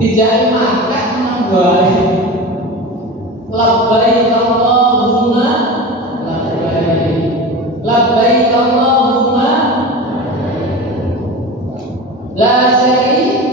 Dijai makan membuai labbaik Allahumma labbaik, labbaik Allahumma la syarika.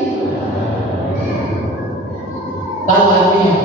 Tahu artinya?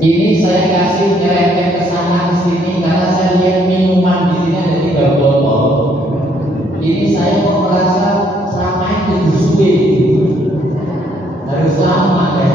Ini saya kasih nyerempet ke sana ke sini karena saya lihat minuman di sini ada 3 botol. Ini saya mau merasa seramai itu suwe, harus lama ya.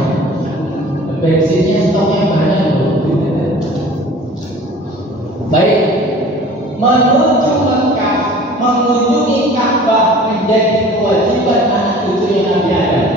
Bensinnya stoknya banyak loh. Baik, menuju Mekah, mengunjungi Ka'bah menjadi kewajiban anak cucunya Nabi Adam.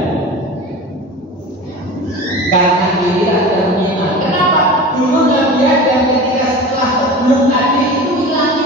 Karena inilah terminal. Kenapa? Dulu Nabi Adam ketika setelah sebelum tadi itu hilang.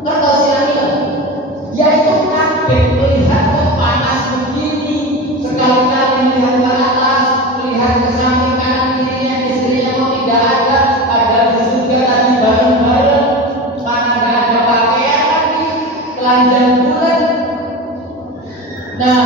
Terus hilang. Yaitu kaget melihat kok panas begini, sekali-kali melihat ke atas, melihat ke samping kanan kirinya, istrinya kok tidak ada, padahal di surga tadi bareng-bareng, mana nggak ada pakaian lagi, telanjang bulan. Nah,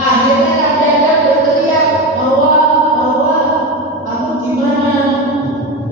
akhirnya Nabi Adam berteriak, Hawa, kamu di mana?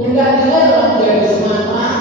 Ya nggak dengar orang dia habis makan.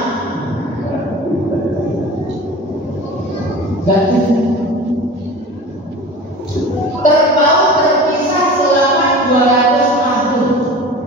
Terpaut terpisah selama 200 tahun.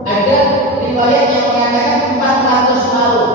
Ada riwayat yang mengatakan 400 tahun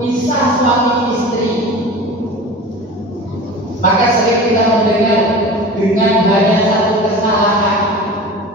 pisah suami istri. Maka sering kita mendengar dengan hanya satu kesalahan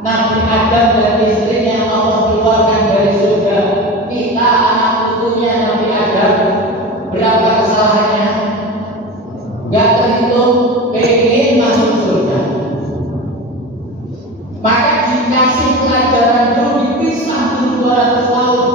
Nabi Adam dan istrinya yang Allah keluarkan dari surga. Kita anak putunya Nabi Adam, berapa kesalahannya? Gak terhitung, pengen masuk surga. Maka dikasih pelajaran dulu, dipisah dulu 200 tahun.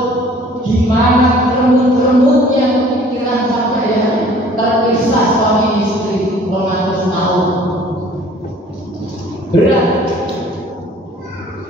Gimana keremut-keremutnya pikiran sampai terpisah suami istri 200 tahun. Berat.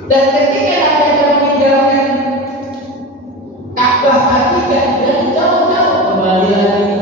Dan ketika ada meninggalkan Ka'bah tadi dan jauh-jauh kembali lagi.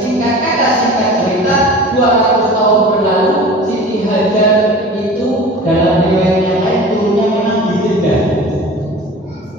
Singkat kata, singkat cerita, 200 tahun berlalu, Siti Hajar itu dalam riwayat yang lain turunnya memang di Jeddah.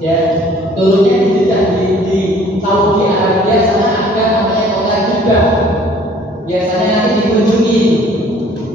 Ya, turunnya di Jeddah di Saudi Arabia sana ada namanya kota Jeddah. Biasanya nanti dikunjungi.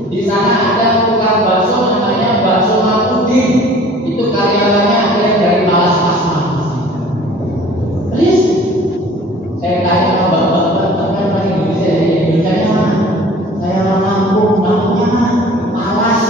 Di sana ada tukang bakso namanya Bakso Makudin. Itu karyawannya ada yang dari Malas Asma. Terus saya tanya sama bapak-bapak Indonesia, Indonesia mana? Saya orang Lampung, Lampungnya mana? Malas.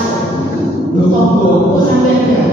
Lu kok sampai dia?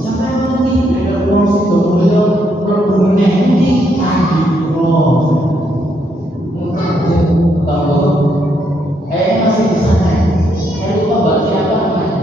Sampai nanti ada orang situ beliau berbunyi ini tadi bro. Tahu? Masih di sana. Saya lupa bakso apa namanya.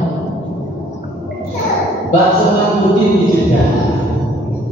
Bakso Makudin di Jeddah.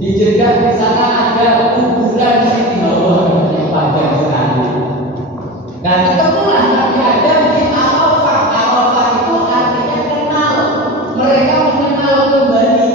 Di Jeddah di sana ada kuburan Siti Hawa yang panjang sekali. Nah, ketemulah Nabi Adam di Arafah. Arafah itu artinya kenal. Mereka mengenal kembali.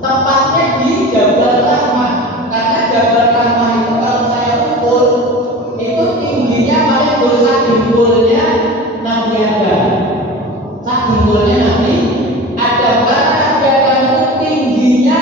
Tepatnya di Jabal Rahmah. Karena Jabal Rahmah itu kalau saya ukur itu tingginya paling besar jempolnya Nabi Adam. Sak jempolnya Nabi Adam. Karena Nabi Adam itu tingginya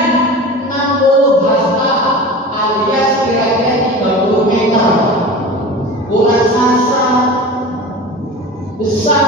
60 hasta alias kira-kira 30 meter. Kurang sasa besar.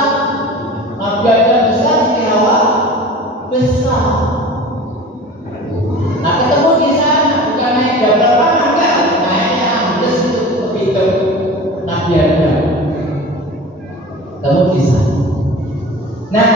Nabi Adam besar, Siti Hawa besar. Nah, ketemu di sana bukan naik Jabal Rahmah, enggak, naiknya ambles itu lebih ke Nabi Adam. Ketemu di sana. Nah,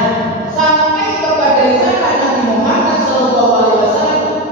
sampai kepada sana Nabi Muhammad SAW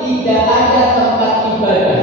tidak ada tempat ibadah,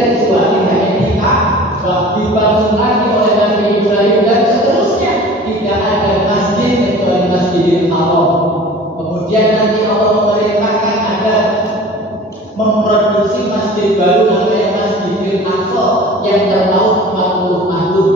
kecuali hanya di Ka'bah, dibangun lagi oleh Nabi Ibrahim dan seterusnya. Tidak ada masjid kecuali Masjidil Haram. Kemudian nanti Allah memerintahkan ada memproduksi masjid baru namanya Masjidil Aqsa yang terpaut 40 tahun.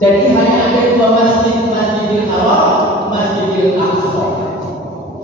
Jadi hanya ada 2 masjid, Masjidil Haram, Masjidil Aqsa.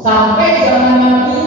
Sampai zaman Nabi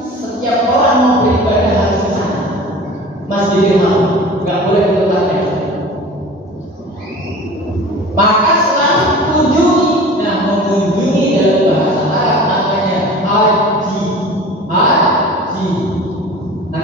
setiap orang mau beribadah harus ke sana. Masjidil Haram, nggak boleh ke tempatnya.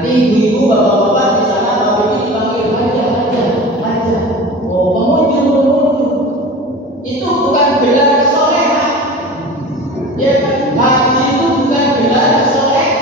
Nanti ibu-ibu, bapak-bapak di sana, bapak ini dipanggil aja. Oh, pengunjung. Itu bukan gelar kesolehan. Ya kan? Haji itu bukan gelar kesolehan.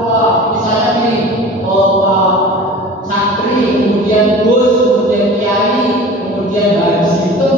Wah, misalnya nih, Pak santri, kemudian bos, kemudian kiai, kemudian haji itu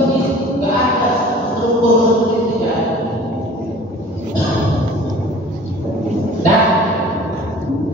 nggak ada struktur seperti itu ya. Nah,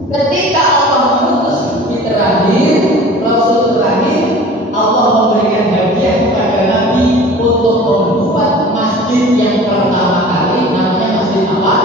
ketika Allah mengutus Nabi terakhir, Rasul terakhir, Allah memberikan hadiah kepada Nabi untuk membuat masjid yang pertama kali, namanya masjid apa?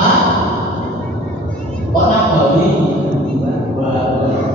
Hah? Kok Nabawi?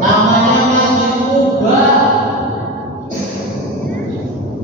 Namanya Masjid Kuba.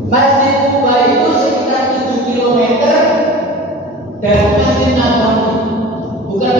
Masjid Kuba itu sekitar 7 km dari Masjid Nabawi. Bukan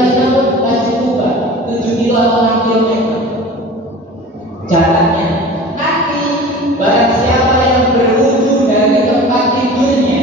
Masjid Kuba, 7 km atau 6 km jaraknya. Nanti barang siapa yang berwudu dari tempat tidurnya,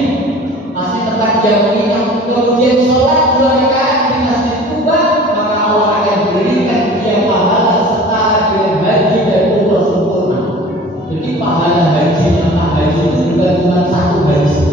masih tempat jauhnya, kemudian sholat 2 rakaat di Masjid Kuba, maka Allah akan berikan dia pahala setara dengan haji dan umrah sempurna. Jadi pahala haji itu bukan cuma satu haji,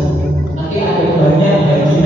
nanti ada banyak haji.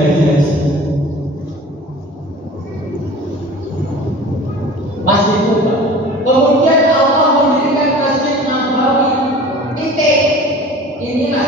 Masjid Kuba. Kemudian Allah mendirikan Masjid Nabawi. Titik. Inilah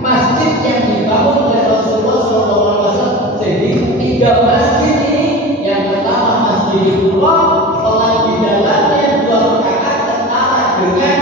masjid yang dibangun oleh Rasulullah SAW. Jadi 3 masjid ini, yang pertama Masjidullah, sholat di dalamnya 2 rakaat setara dengan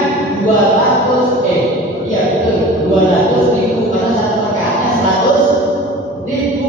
200.000 karena satu rakaatnya 100.000.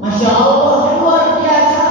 Masya Allah, luar biasa.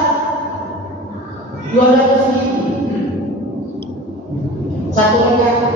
200.000 satu rakaat.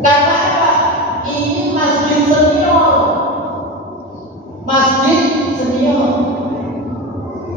Karena apa? Ini masjid senior.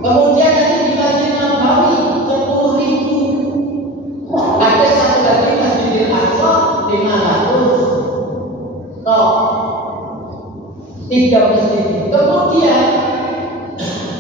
Kemudian nanti di Masjid Nabawi 10.000. Ada satu lagi Masjidil Aqsa 500. Toh 3 masjid. Kemudian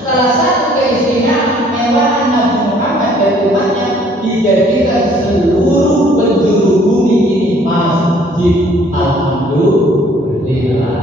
salah satu keistimewaan Nabi Muhammad dan umatnya, dijadikan seluruh penjuru bumi ini masjid. Alhamdulillah.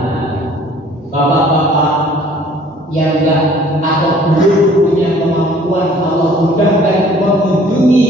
Bapak-bapak yang enggak atau belum punya kemampuan, Allah mudahkan mengunjungi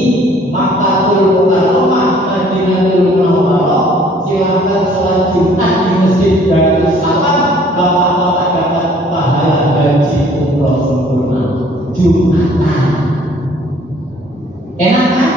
Makkatul Mukarramah, Madinatul Munawwarah, silakan sholat Jumat di Masjid Darussalam. Bapak-bapak dapat pahala haji umroh sempurna Jumatan. Enak kan?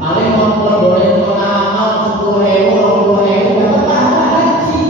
Paling mau boleh amal 10.000, 20.000 dapat pahala haji.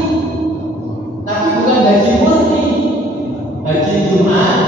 Tapi bukan haji murni, haji Jumat.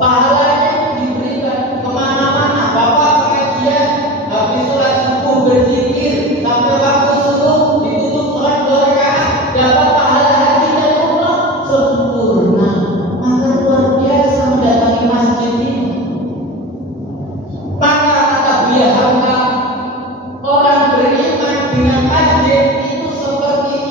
Pahalanya diberikan kemana-mana. Bapak pengajian habis sholat subuh berzikir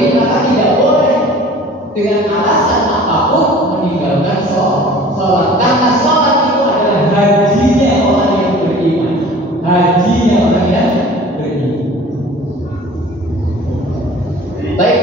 hadirin, maka tidak boleh dengan alasan apapun meninggalkan sholat. Karena sholat itu adalah hajinya orang yang beriman. Hajinya orang yang beriman. Baik,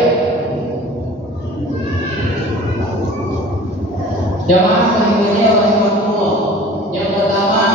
jamaah selanjutnya rahimahullah. Yang pertama,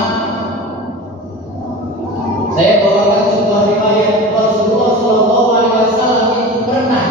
saya bawakan sebuah riwayat Rasulullah SAW itu pernah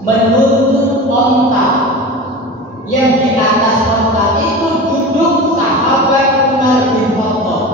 menuntun onta, yang di atas onta itu duduk sahabat Umar bin Khattab.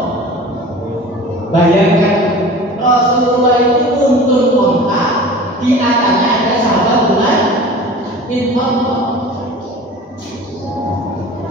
Bayangkan, Rasulullah itu nuntun onta, di atasnya ada sahabat Umar bin Khattab.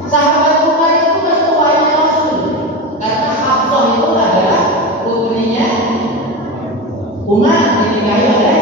Sahabat Umar itu mertuanya Rasul, karena Hafsah itu adalah putrinya Umar, dinikahi oleh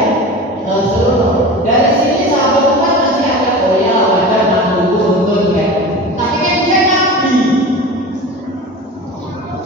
Rasulullah. Dari sini sahabat Umar masih ada goyah, ada mantuku untuk kan. Tapi kan dia Nabi,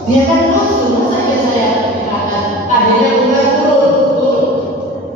dia kan Rasul, masa aja saya katakan. Akhirnya Umar turun.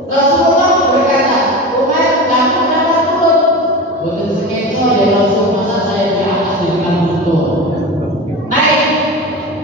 Rasulullah berkata, Umar, kamu kenapa turun? Bukan sekeco ya Rasul, masa saya di atas dengan butuh. Naik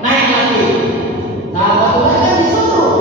lagi. Sahabat Umar kan disuruh.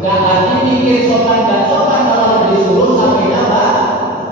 Gak lagi mikir sopan gak sopan, kalau disuruh sampai apa?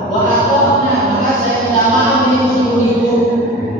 Wakatnya, maka saya minta maaf ini suruh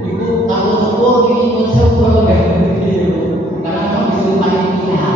ibu kamu sepuh ini ibu sepuh karena kamu disuruh panitia.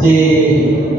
Jadi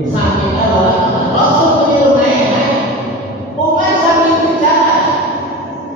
sampai orang Rasul menyuruh naik. Umar sambil bicara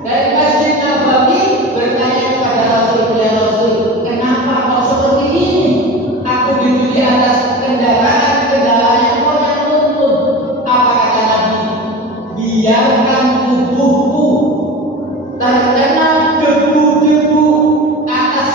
dari Masjid Nabawi bertanya kepada Rasul, ya Rasul, kenapa kau seperti ini? Aku duduk di atas kendaraan yang kau yang nuntun. Apa kata Nabi? Biarkan tubuhku terkena debu-debu atas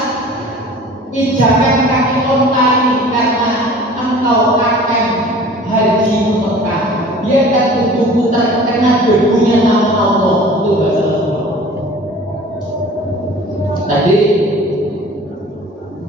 injakan kaki onta ini, karena engkau akan haji Mekah. Biarkan tubuhku terkena debunya nama Allah. Itu bahasa Rasulullah. Tadi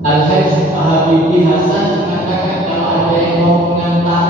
Al-Hajj Habibie Hasan mengatakan kalau ada yang mau mengantar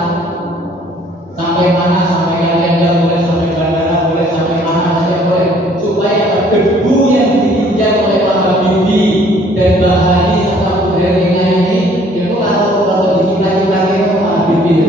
sampai mana, sampai Kalenda boleh, sampai bandara boleh, sampai mana saja boleh, supaya debu yang diinjak oleh Pak Habibie dan Mbak Hani serta Bu Herlina ini, itu kalau dicipta-cipta itu Pak Habibie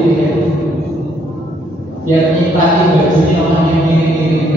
biar nyipati bajunya orang yang ini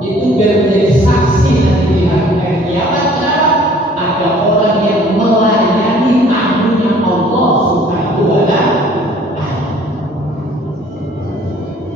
itu biar menjadi saksi nanti di hari kiamat. Kenapa? Ada orang yang melayani tamunya Allah Subhanahu wa Ta'ala.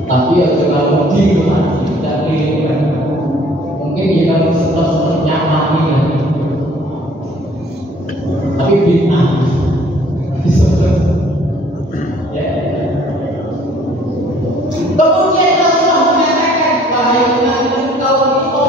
Tapi kalau di rumah tidak pilih, mungkin kita setelah nyamani lagi. Tapi bid'ah. Ya. Kemudian Rasulullah mengatakan, wahai Umar, engkau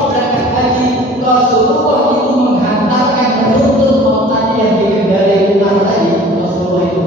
berangkat haji. Rasulullah itu menghantarkan menuntun ontanya yang dikendarai Umar tadi. Rasulullah itu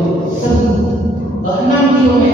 6 km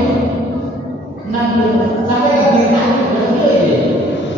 sampai ke Birna. Berapa ya?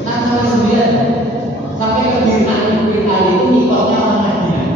6 sampai 9 sampai ke Birna. Birna itu mikotnya orang Madinah.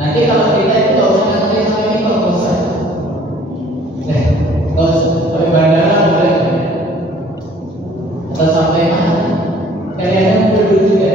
Nanti kalau kita itu gak usah nganterin sampai mikot, gak usah. Terus sampai bandara boleh, atau sampai mana? Kalian berdua juga.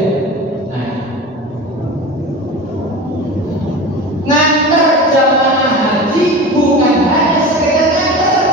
Nganter jamaah haji bukan hanya sekedar nganter.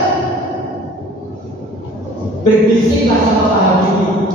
Berbisiklah sama Pak Habibie.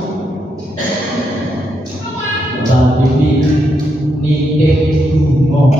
Pak Habibie nitip dungo.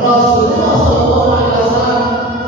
Rasulullah SAW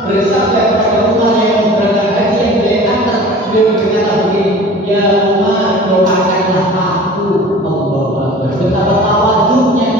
bersabda kepada Umar yang berangkat haji yang dia antar, beliau berkata begini, ya Umar, doakanlah aku. Allah Akbar. Betapa tawaduknya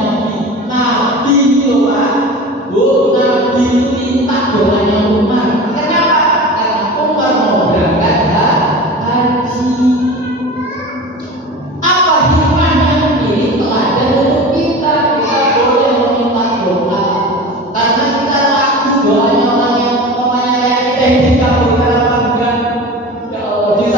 Nabi itu Pak. Nabi itu minta doanya Umar. Kenapa? Karena Umar mau berangkat haji.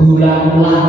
Dulang-dulang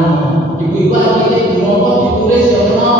ibu-ibu kita dirokok ditulis ya ono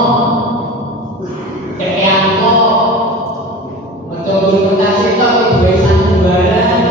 kekean kok mencoba berkasih kok ibu satu barang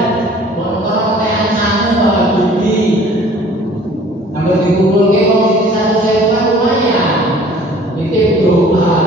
motor kekean sangu bakal beli namun dikumpul ke komisi satu saya kan lumayan itu doa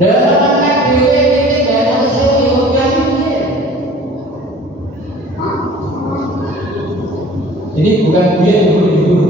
dan pakai duit ini bayar saya ikut kami. Ini bukan dia yang dulu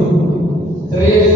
serius.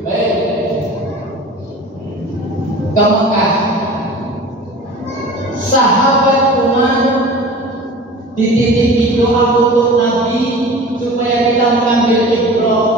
Baik, ke Mekah, sahabat Umar dititipi doa untuk Nabi supaya kita mengambil ibrah.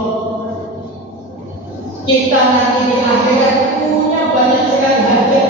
Kita nanti di akhirat punya banyak sekali hajat,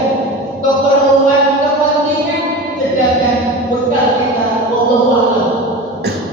keperluan, kepentingan, sedangkan bekal kita wallahu a'lam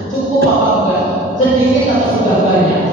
cukup apa enggak, sedikit atau sudah banyak.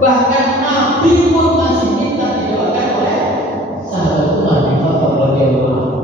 Bahkan Nabi pun masih minta didoakan oleh sahabat Umar bin Khattab radhiyallahu anhu.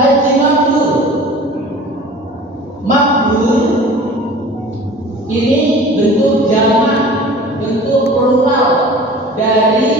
Haji mabrur, mabrur ini bentuk jamak, bentuk plural dari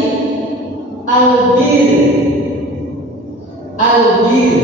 albir. Albir,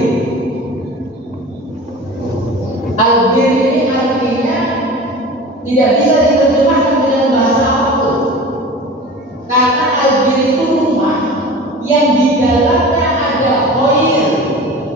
albir ini artinya tidak bisa diterjemahkan dengan bahasa apapun, karena albir itu rumah yang di dalamnya ada khair,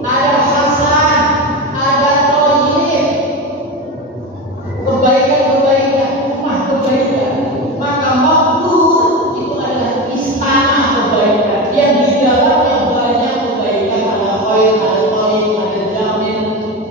ada hasan, ada thayyib, kebaikan-kebaikan, rumah kebaikan. Maka mabrur itu adalah istana kebaikan yang di dalamnya banyak kebaikan, ada khair, ada thayyib, ada jamin,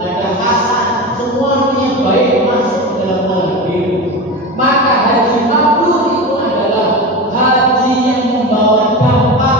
ada hasan, semuanya baik masuk dalam albir. Maka haji mabrur itu adalah haji yang membawa dampak,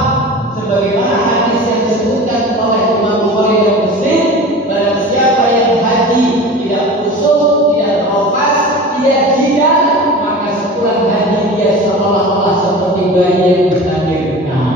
sebagaimana hadis yang disebutkan oleh Imam Bukhari dan Muslim, barang siapa yang haji tidak khusus, tidak rafas, tidak jidal, maka sepulang haji dia seolah-olah seperti bayi yang dilahirkan.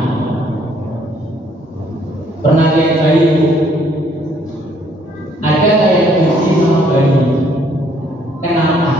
Pernah lihat bayi? Ada nggak yang benci sama bayi? Kenapa?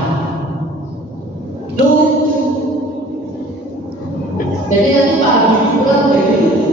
Lucu. Jadi nanti Pak Habibie pulang jadi lucu.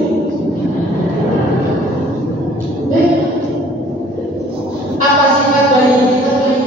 Apa sifat bayi kita bayi?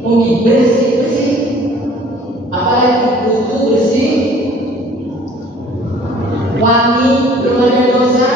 Mungkin bersih, apalagi lucu, bersih, wangi, belum ada dosa.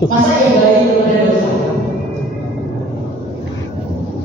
Masa ya bayi belum ada dosa?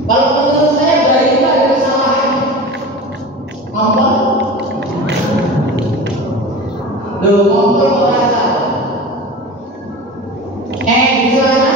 Kalau menurut saya bayi itu ada kesalahan. Ngomong, ngomong orang salah. Di sana,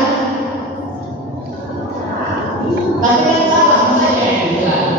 tapi kan salah, masa di sana?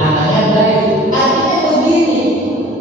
Anaknya bayi, artinya begini.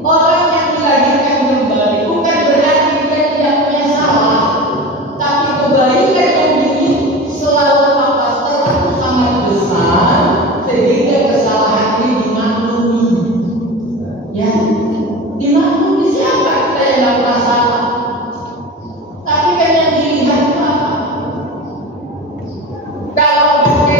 Orang yang dilahirkan kembali bukan berarti dia tidak punya salah, tapi kebaikan yang ini selalu terlalu sangat besar sehingga kesalahan ini dimaklumi. Ya, dimaklumi siapa kita yang nggak merasa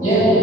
Ya,